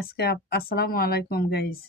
আজকে আসসালামু আলাইকুম গাইস।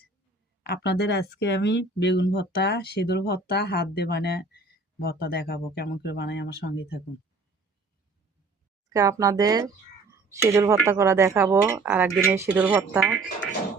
আপনাদের আজকে আমি বেগুন ভর্তা, সিঁদুর ভর্তা হাত দিয়ে ভর্তা দেখাবো কেমন করে বানাই। আমার সঙ্গেই থাকুন। আজকে আপনাদের সিঁদুর ভর্তা করা দেখাবো। আর একদিনে সিঁদুর ভর্তা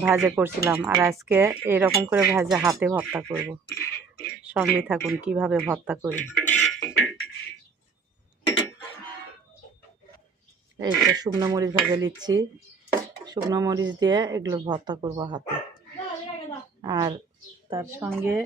ভাজে করছিলাম, আর আজকে এইরকম করে ভাজে হাতে ভর্তা করব। সঙ্গেই থাকুন কিভাবে ভর্তা করি। এই তো শুকনো মরিচ ভাজে নিচ্ছি। শুকনো মরিচ দিয়ে এগুলো ভর্তা করব হাতে। আর তার সঙ্গে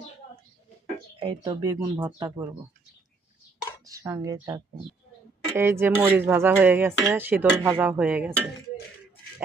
এই তো বেগুন ভর্তা করব। সঙ্গে থাকুন। এই যে মরিচ ভাজা হয়ে গেছে, শীতল ভাজা হয়ে গেছে।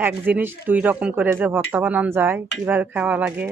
এক জিনিস দুই রকম করে যে ভর্তা বানানো যায়, কীভাবে খাওয়া লাগে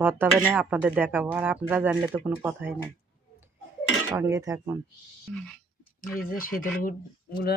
ভর্তা বানিয়ে আপনাদের দেখাবো। আর আপনারা জানলে তো কোনো কথাই নেই, সঙ্গে থাকুন। এই যে শীতলগুলো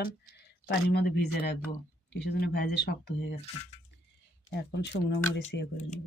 পানির মধ্যে ভিজে রাখবো, কিছুদিনে ভেজে শক্ত হয়ে গেছে। এখন শুকনো মরিচ ইয়ে করে নেব।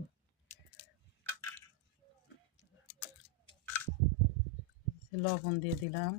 লবণ দিয়ে দিলাম,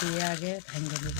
দিয়ে আগে ভেঙে দেব।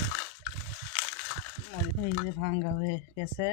এই যে ভাঙ্গা হয়ে গেছে।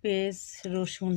পেঁয়াজ রসুন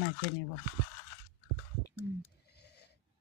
মাখিয়ে নেব।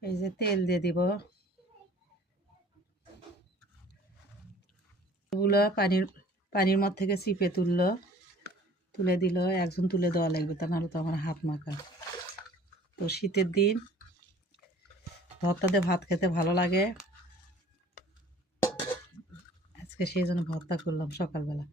এই যে তেল দিয়ে দিব। এগুলো পানির মধ্যে থেকে চিপে তুলে দিল। একজন তুলে দেওয়া লাগবে, তা নাহলে তো আমার হাত মাখা। তো শীতের দিন ভর্তা দিয়ে ভাত খেতে ভালো লাগে, আজকে সেই জন্য ভর্তা করলাম সকালবেলা।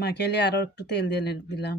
মাখাইলে আরও একটু তেল দিয়ে দিলাম।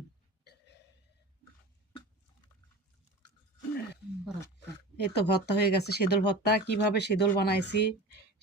এই তো ভর্তা হয়ে গেছে, শীতল ভর্তা। কিভাবে শীতল বানাইছি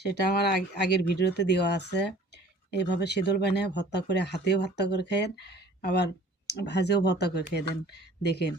সেটা আমার আগের ভিডিওতে দেওয়া আছে। এইভাবে শীতল বানিয়ে ভর্তা করে হাতেও ভর্তা করে খেয়েন, আবার ভাজেও ভর্তা করে খেয়ে দেন। দেখেন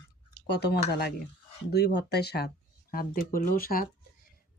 কত মজা লাগে। দুই ভর্তায় স্বাদ, হাত দিয়ে করলেও স্বাদ,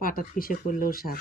পাটার পিষে করলেও স্বাদ।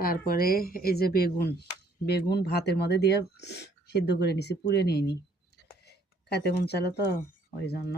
তারপরে এই যে বেগুন ভাতের মধ্যে দিয়ে সিদ্ধ করে নিছি, পুড়ে নিয়ে নি। খাইতে মন চালো তো ওই জন্য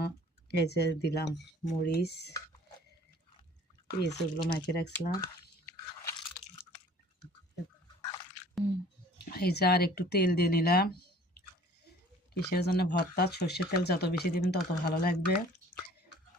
এই যে দিলাম মরিচ, পেঁয়াজ ওগুলো মাখিয়ে রাখছিলাম। এই যে আর একটু তেল দিয়ে নিলাম। কিসের জন্য? ভর্তা সর্ষের তেল যত বেশি দিবেন তত ভালো লাগবে।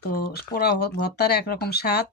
তো পোড়া ভর্তার একরকম স্বাদ,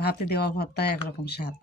ভাতে দেওয়া ভর্তা একরকম স্বাদ।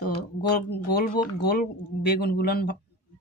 তো গোল গোল গোল বেগুনগুলো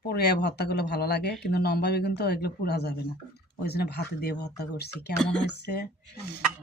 পুড়ে ভর্তাগুলো ভালো লাগে, কিন্তু লম্বা বেগুন তো এগুলো পুড়া যাবে না। ওই জন্য ভাতে দিয়ে ভর্তা করছি। কেমন হচ্ছে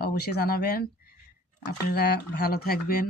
অবশ্যই জানাবেন। আপনারা ভালো থাকবেন।